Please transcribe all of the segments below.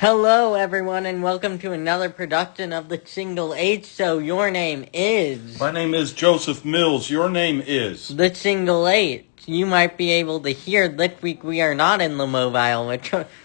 Hello, everyone, and welcome to another production of the Single H Show. Your name is My name is Joseph Mills. Your name is the Single H. You might be able to hear this week we are not in the mobile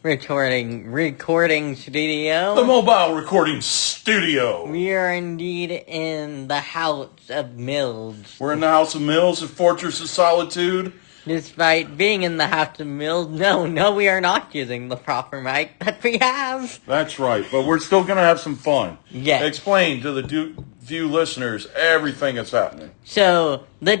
recording studio. the Mobile Recording Studio. We are indeed in the house of Mills. We're in the House of Mills, a fortress of solitude. Despite being in the house of Mills, no, we are not using the proper mic that we have. That's right, but we're still going to have some fun. Yes. Explain to the few listeners everything that's happening. So this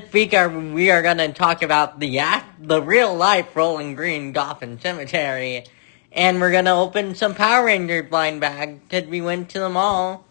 week we are going to talk about the real life Rolling Green Gotham Cemetery, and we're going to open some Power Rangers blind bags because we went to the mall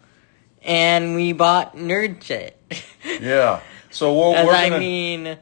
and we bought nerd shit. Yeah. So we're going to.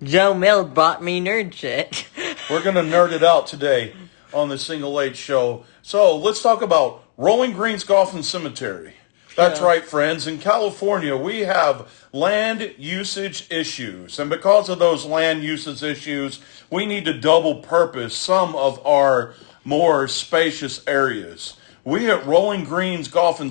Joe Mills bought me nerd shit. We're going to nerd it out today on the Single H Show. So let's talk about Rolling Green's Gotham Cemetery. That's right, friends. In California, we have land usage issues. And because of those land usage issues, we need to double purpose some of our more spacious areas. We at Rolling Green's Gotham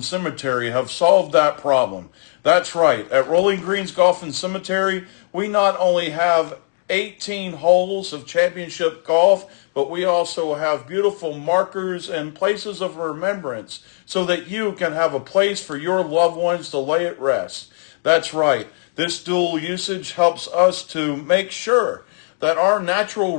Cemetery have solved that problem. That's right. At Rolling Green's Gotham Cemetery, we not only have 18 holes of championship golf, but we also have beautiful markers and places of remembrance so that you can have a place for your loved ones to lay at rest. That's right. This dual usage helps us to make sure that our natural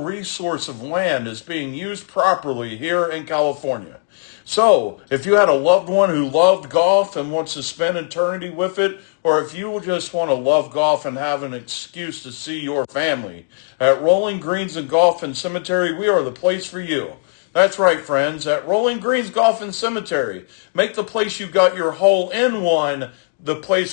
resource of land is being used properly here in California. So, if you had a loved one who loved golf and wants to spend eternity with it, or if you just want to love golf and have an excuse to see your family, at Rolling Greens and Golf and Cemetery, we are the place for you. That's right, friends. At Rolling Greens Golf and Cemetery, make the place you got your hole in one the place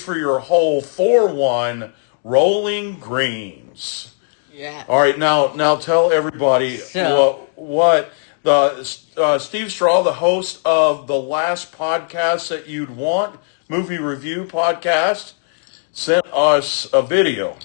for your hole for one. Rolling Greens. Yeah. All right, now tell everybody what Steve Straw, the host of the last podcast that you'd want, movie review podcast, sent us a video.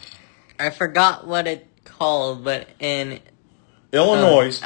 I forgot what it called, but in Illinois,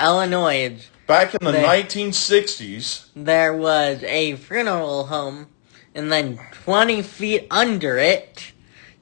back in the 1960s, there was a funeral home, and then 20 feet under it,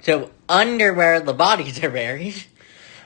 so under where the bodies are buried.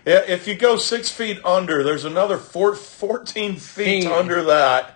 If you go 6 feet under, there's another 14 feet under that.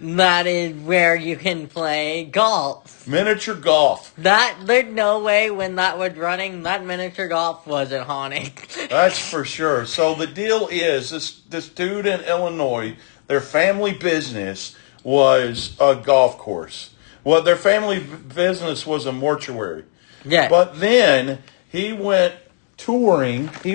That is where you can play golf. Miniature golf. There's no way when that was running, that miniature golf wasn't haunted. That's for sure. So the deal is, this dude in Illinois, their family business was a golf course. Well, their family business was a mortuary. Yeah. But then he went touring, he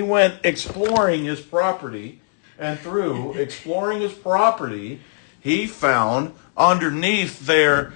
went exploring his property, and through exploring his property, he found underneath their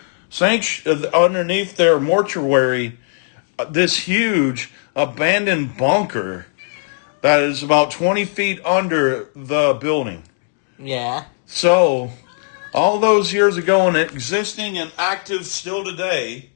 mortuary this huge abandoned bunker that is about 20 feet under the building. Yeah. So, all those years ago and existing and active still today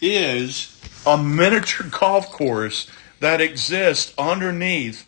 is a miniature golf course that exists underneath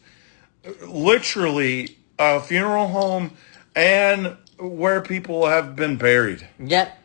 literally a funeral home and where people have been buried. Yep.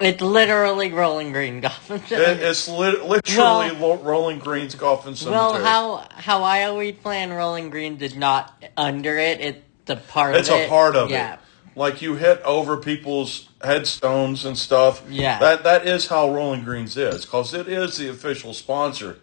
It's literally Rolling Green Golf and Cemetery. It's literally Rolling Green's Golf and Cemetery. Well, how I always plan Rolling Greens is not under it. It's a part of it. It's a part of it. Like you hit over people's headstones and stuff. Yeah. That is how Rolling Greens is, because it is the official sponsor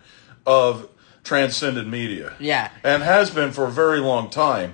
of Transcended Media. Yeah. And has been for a very long time.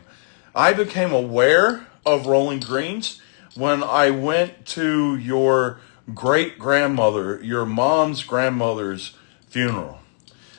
I became aware of Rolling Greens when I went to your great-grandmother, your mom's grandmother's funeral.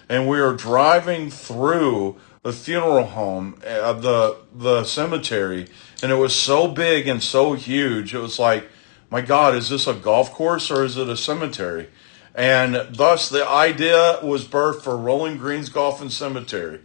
And we were driving through the funeral home, the cemetery, and it was so big and so huge. It was like, my God, is this a golf course or is it a cemetery? And thus the idea was birthed for Rolling Greens Golf and Cemetery.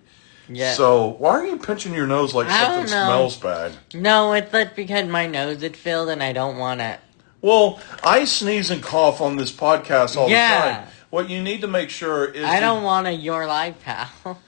Yeah. So why are you pinching your nose like something smells bad? No, it's like because my nose is filled and I don't want it. Well, I sneeze and cough on this podcast all the time. What you need to make sure is I don't want a Your Life pal.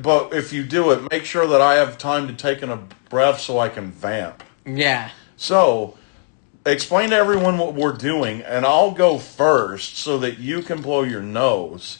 But if you do it, make sure that I have time to take in a breath so I can vamp. Yeah. So, explain to everyone what we're doing, and I'll go first so that you can blow your nose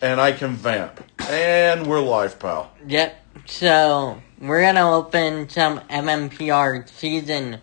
and I can vamp. And we're live, pal. Yep. So we're gonna open some MMPR season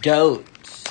goats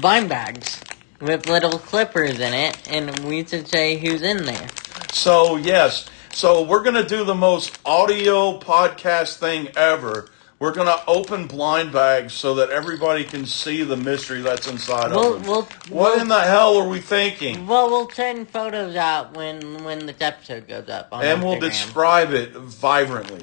blind bags with little clippers in it, and we should say who's in there. So, yes. So, we're going to do the most audio podcast thing ever. We're going to open blind bags so that everybody can see the mystery that's inside of them. What in the hell are we thinking? Well, we'll send photos out when this episode goes up on And Instagram. we'll describe it vibrantly.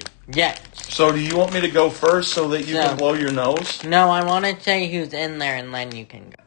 Yes. So, do you want me to go first so that you can blow your nose? No, I want to say who's in there, and then you can go.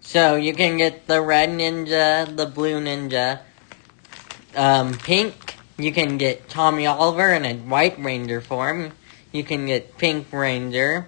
So, you can get the red ninja, the blue ninja, pink. You can get Tommy Oliver in a white ranger form. You can get pink ranger,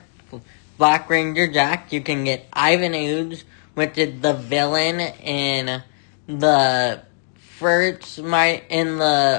black ranger Jack. You can get Ivan Ooze, which is the villain in the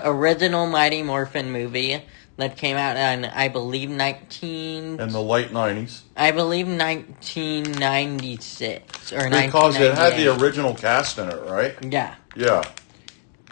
original Mighty Morphin movie that came out in, I believe, In the late 90s. I believe 1996 or 1998. Because it had the original cast in it, right? Yeah. Yeah.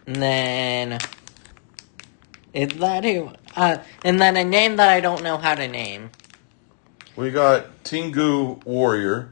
And then... Is that who? And then a name that I don't know how to name. We got Tengu Warrior.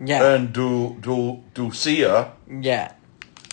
Yeah. And Dulcia. Yeah.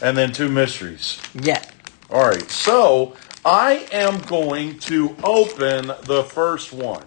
And then two mysteries. Yeah. All right. So I am going to open the first one.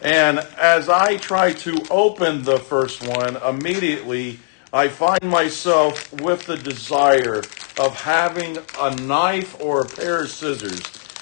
And as I try to open the first one, immediately I find myself with the desire of having a knife or a pair of scissors,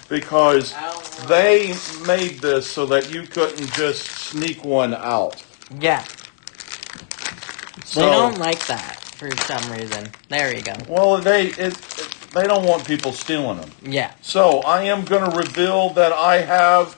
because they made this so that you couldn't just sneak one out. Yeah. So, they don't like that for some reason. There you go. Well, they don't want people stealing them. Yeah. So I am going to reveal that I have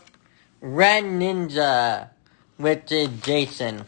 Red Ninja, which is Jason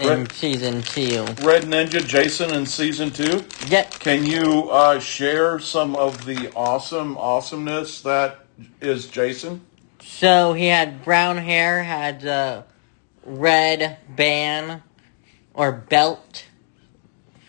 in season 2. Red Ninja Jason in season 2. Yep. Can you share some of the awesomeness that is Jason? So he had brown hair, had a red band or belt.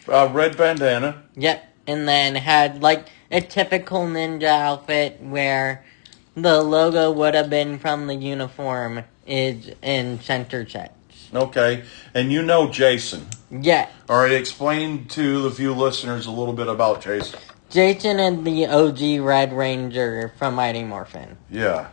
Red bandana. Yep. And then had like a typical ninja outfit where the logo would have been from the uniform is in center checks. Okay. And you know Jason. Yeah. All right. Explain to the few listeners a little bit about Jason. Jason is the OG Red Ranger from Mighty Morphin. Yeah.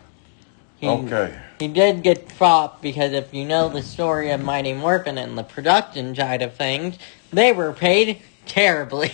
Okay. He did get fought because if you know the story of Mighty Morphin and the production side of things, they were paid terribly.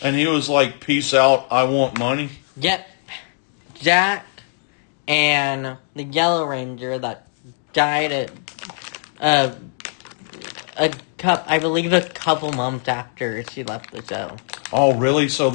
And he was like, "Peace out, I want money." Yep. Jack and the Yellow Ranger that died I believe a couple months after she left the show. Oh, really? So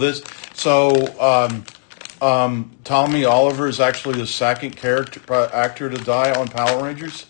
Tommy Oliver is actually the second actor to die on Power Rangers?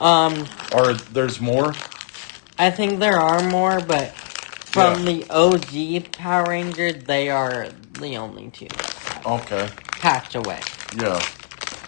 Or there's more? I think there are more, but from the OG Power Rangers, they are the only two that passed away. Yeah.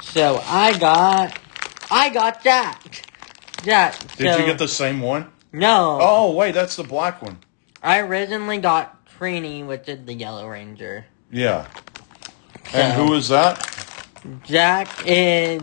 So I got Jack. Did you get the same one? No. Oh, wait, that's the black one. I originally got Trini, which is the Yellow Ranger. Yeah. And who is that? Jack is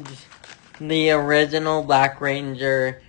the original Black Ranger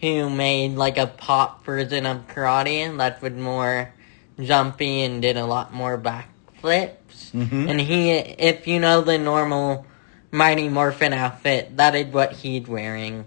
who made like a pop version of karate that was more jumpy and did a lot more backflips. Mm-hmm. And if you know the normal Mighty Morphin outfit, that is what he's wearing.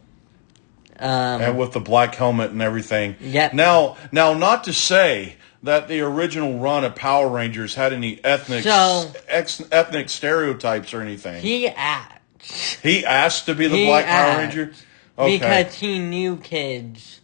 And with the black helmet and everything. Yep. Now, not to say that the original run of Power Rangers had any ethnic stereotypes or anything. He asked. He asked to be the Black Power Ranger? Okay. Because he knew kids.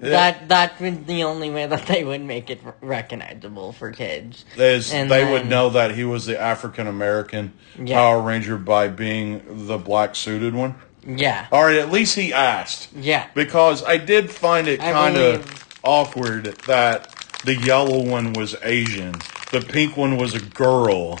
That was the only way that they would make it recognizable for kids. They would know that he was the African American Power Ranger by being the black suited one. Yeah. All right, at least he asked. Yeah. Because I did find it kind of awkward that the yellow one was Asian, the pink one was a girl,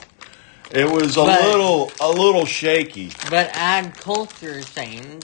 It was a little shaky. But add culture change,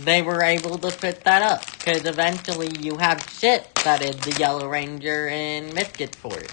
they were able to fit that up. Because eventually you have shit that is the Yellow Ranger in Misfit Force.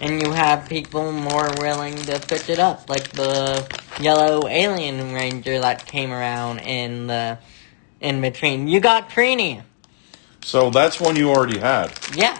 And you have people more willing to fit it up. Like the Yellow Alien Ranger that came around in between. You got Trini. So that's one you already had. Yeah.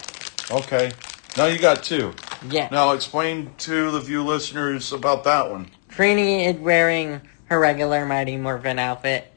Okay. Now you got two. Yeah. Now explain to the view listeners about that one. Trini is wearing her regular Mighty Morphin outfit.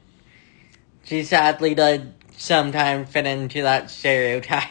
She sadly does sometimes fit into that stereotype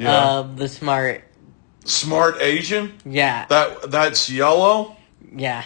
of the smart Asian? Yeah. That's yellow? Yeah.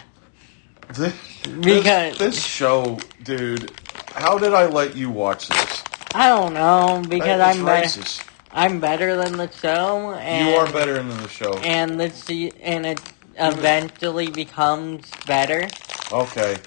This show, dude, how did I let you watch this? I don't know, because racist. I'm better than the show, and you are better than the show, and it eventually becomes better. Okay,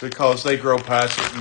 because they grow past it,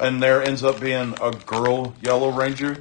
and there ends up being a girl Yellow Ranger.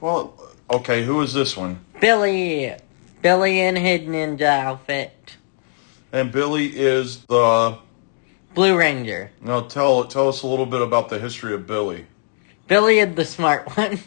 Well, okay, who is this one? Billy in his ninja outfit. And Billy is the Blue Ranger. Now tell us a little bit about the history of Billy. Billy is the smart one.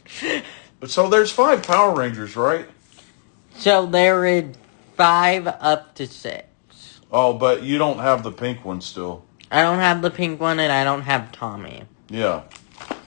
So there's 5 Power Rangers, right? So there is 5 up to 6. Oh, but you don't have the pink one still. I don't have the pink one, and I don't have Tommy. Yeah.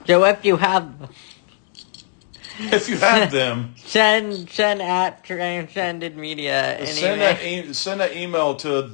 So if you have them, send at Transcended Media. Send that email to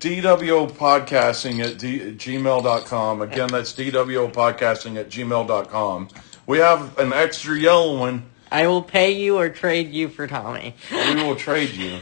dwopodcasting@gmail.com. Again, that's dwopodcasting@gmail.com. We have an extra yellow one. I will pay you or trade you for Tommy. We will trade you.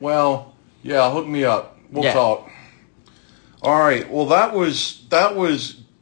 Well, yeah, hook me up. We'll talk. All right. Well, that was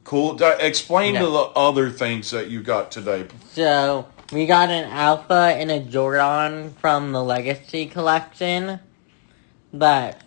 cool. Explain to the other things that you got today. So we got an Alpha and a Jordan from the Legacy Collection. But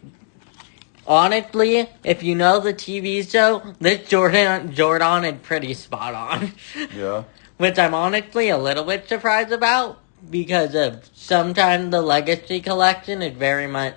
honestly, if you know the TV show, this Jordan is pretty spot on. Yeah. Which I'm honestly a little bit surprised about, because of sometimes the Legacy Collection is very much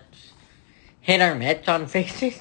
hit or miss on faces.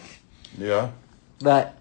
Yeah. But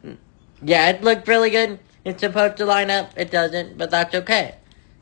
yeah, it looked really good. It's supposed to line up. It doesn't, but that's okay.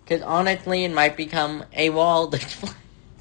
Because honestly, it might become a wall display.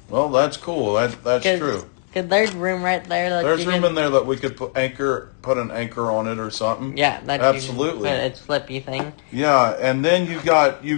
Well, that's cool. That's true. Because there's room right there. There's room in there that we could put an anchor on it or something. Yeah, that's absolutely. It's flippy thing. Yeah, and then you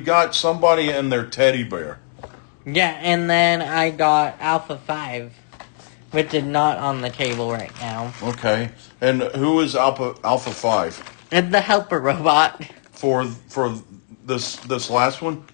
got somebody in their teddy bear. Yeah, and then I got Alpha 5, which is not on the table right now. Okay, and who is Alpha 5? It's the helper robot. For this last one?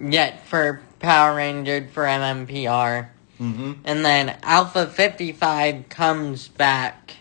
Yeah, for Power Rangers, for MMPR. Mm-hmm. And then Alpha 55 comes back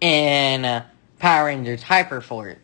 in Power Rangers Hyperforce,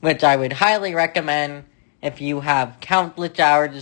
which I would highly recommend if you have countless hours to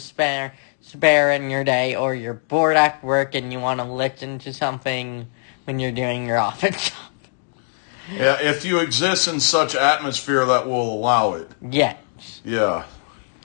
spare in your day, or you're bored at work and you want to listen to something when you're doing your office job. Yeah, if you exist in such atmosphere that will allow it. Yes. Yeah.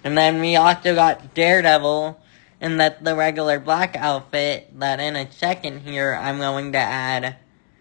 And then we also got Daredevil, and that's the regular black outfit that in a second here I'm going to add.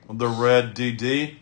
The red DD?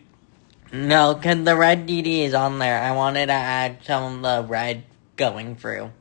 No, because the red DD is on there. I wanted to add some of the red going through.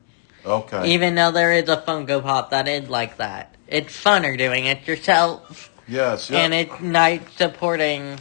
Okay. Even though there is a Funko Pop that is like that. It's funner doing it yourself. Yes, yeah. And it's nice supporting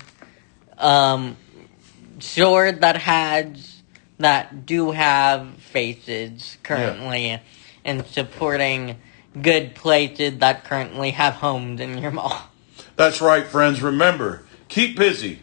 sword that do have faces currently, and supporting good places that currently have homes in your mall. That's right, friends. Remember, keep busy.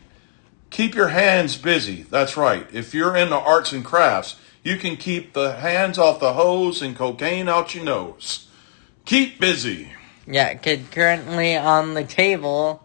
Keep your hands busy. That's right. If you're into arts and crafts, you can keep the hands off the hose and cocaine out your nose. Keep busy. Yeah, because currently on the table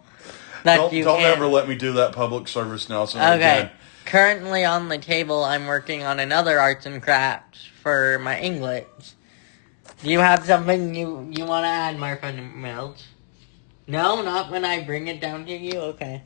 Don't ever let me do that public service announcement again. Currently on the table, I'm working on another arts and crafts for my English. Do you have something you want to add, Martha Mills? No, not when I bring it down to you? Okay.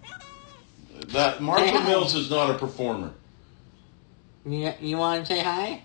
That Martha Mills is not a performer. You want to say hi?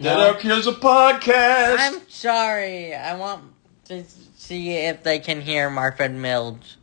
Dead Out Here's a podcast. I'm sorry. I want to see if they can hear Martha Mills'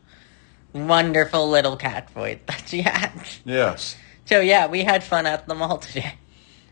wonderful little cat voice that she had. Yes. So yeah, we had fun at the mall today.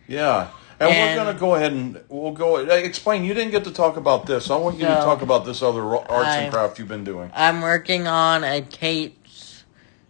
Yeah. And And- we're going to go ahead and we'll go. Explain. You didn't get to talk about this. I want you to So, talk about this other arts and craft you've been doing. I'm working on a case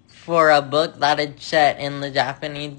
for a book that is set in the Japanese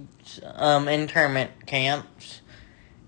internment camps.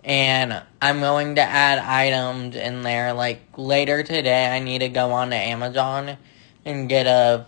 And I'm going to add items in there. Like later today, I need to go on to Amazon and get a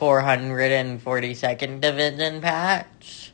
442nd Division patch.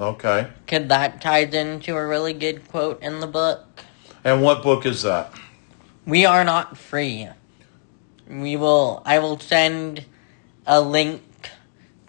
Okay. Because that ties into a really good quote in the book. And what book is that? We are not free. I will send a link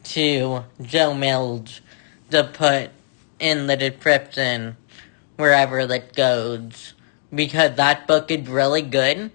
to Joe Mills to put in the description wherever that goes, because that book is really good,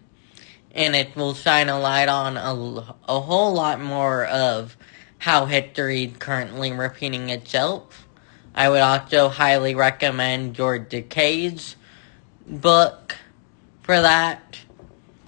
and it will shine a light on a whole lot more of how history is currently repeating itself. I would also highly recommend George Takei's book for that.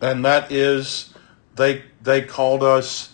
And that is, they called us,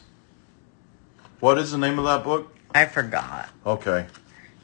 what is the name of that book? I forgot. Okay.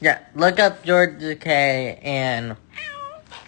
Yeah, look up George Takei, and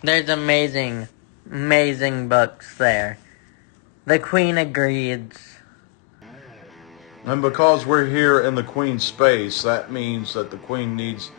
there's amazing, amazing books there. The Queen agrees. And because we're here in the Queen's space, that means that the Queen needs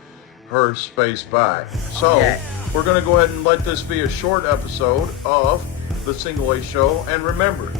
her space back. So, Okay. we're going to go ahead and let this be a short episode of the Single A Show. And remember,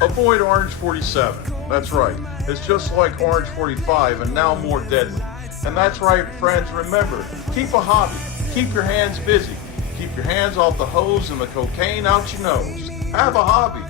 avoid Orange 47. That's right. It's just like Orange 45 and now more deadly. And that's right, friends. Remember, keep a hobby. Keep your hands busy. Keep your hands off the hose and the cocaine out your nose. Have a hobby.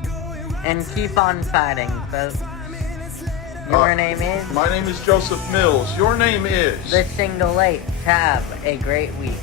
And keep on fighting, folks. Your name is? My name is Joseph Mills. Your name is? The Single Eight. Have a great week.